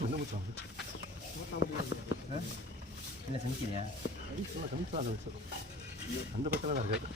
என்ன முச்சம் இல்லை சமைக்கிறியா சமைச்சா அதை வச்சு அந்த பிரச்சனை தான் இருக்கு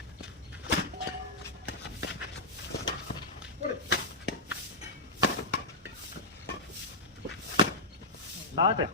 தாத்தே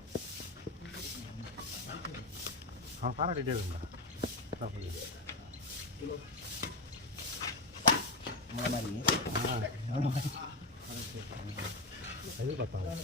அவன் பாராட்டிகிட்டே இருந்தா எதிர்பார்த்தாங்க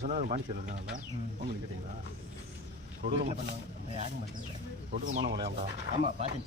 சொன்னால் பாண்டிச்சேரி இருக்காங்களா ஃபோன் பண்ணி கேட்டீங்களா கொடுக்கமான மலையாம்டா ஆமாம் பார்த்தேன்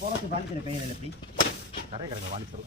போகிறது பாண்டிச்சேரி பையன் எப்படி கரையை கரைங்க பாண்டிச்சேரி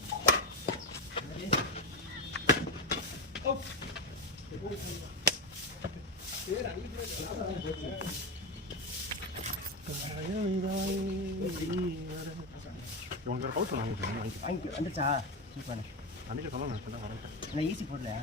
உனக்கு பவுச் வாங்கி வந்துச்சா சூப்பர் அன்றைக்கி சொல்லணும் வரேன் நான் ஈஸி போடல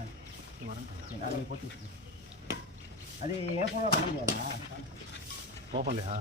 வரேன் சரி நாளைக்கு போட்டு அது ஏன் போனால் பண்ண முடியாதா போகலையா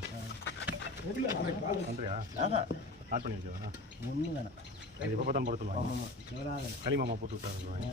பண்ணுறியா அதான் ஸ்டார்ட் பண்ணி வச்சுக்கா ஒன்றும் வேணாம் அது எப்போ பார்த்தாலும் போட சொல்லுவாங்க ஆமாம் சிவராக களிமாமா போட்டு விட்டாருவாங்க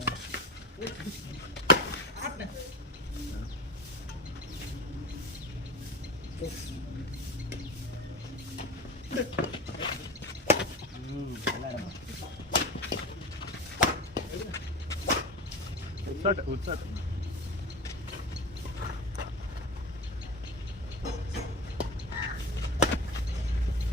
உட்சாட்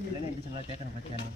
இல்லைன்னா எப்படி சொல்லலாம் கேட்குறேன் பார்த்தியானே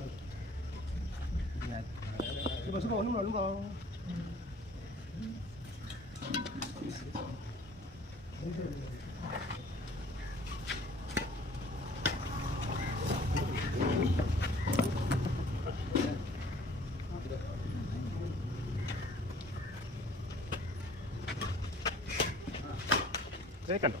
കണ്ടോ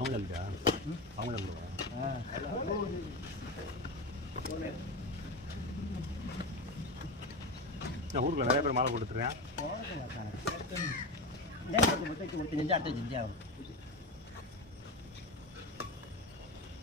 அவங்கள்டா நான் ஊருக்குள்ள நிறைய பேர் மாலை கொடுத்துருக்கேன்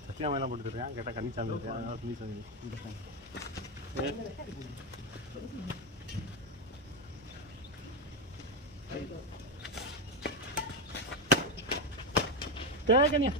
சத்தியாமெல்லாம் போட்டுருக்கேன் கேட்டால் கன்னிசாமி அதனால துணிசாமி கன்னியா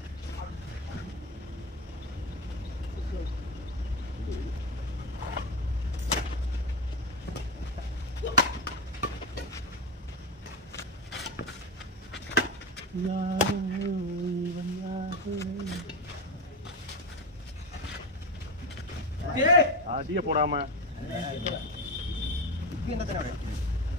அதிக போடாம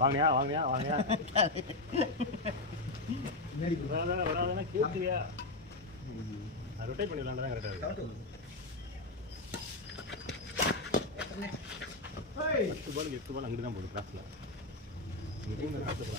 வாங்கயா வாங்கயா வாங்கயா வராதானா கேட்குறியா ரொட்டேட் பண்ணிடலாம் தான் கரெக்டாக இருக்கு 10 பால் 8 பால் அங்கிட்டு தான் போகுது கிராஸில் இங்கே கிராஸில்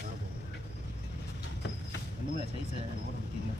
ஒன்றுமே சைஸை ஓட முடியுது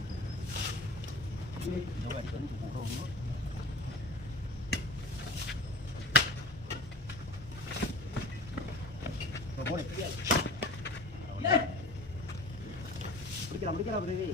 முடிக்கலாம் முடிக்கலாம் பிரவி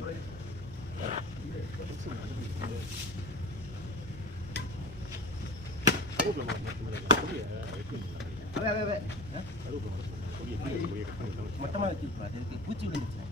மொத்தமாக வச்சுருப்பா அதுக்கு பூச்சி விழுந்துச்சு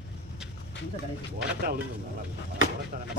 பூச்சை கடைசி உடச்சா விழுந்து நல்லா இருக்கும் உடச்சா தானே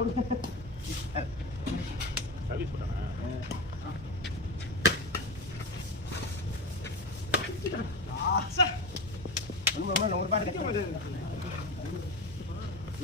ஒரு சர்வீஸ் போட்டானா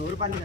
ஒரு பாட்டு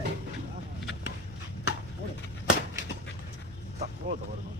தப்போ தவறுமா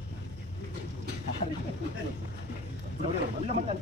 நல்ல மக்கள்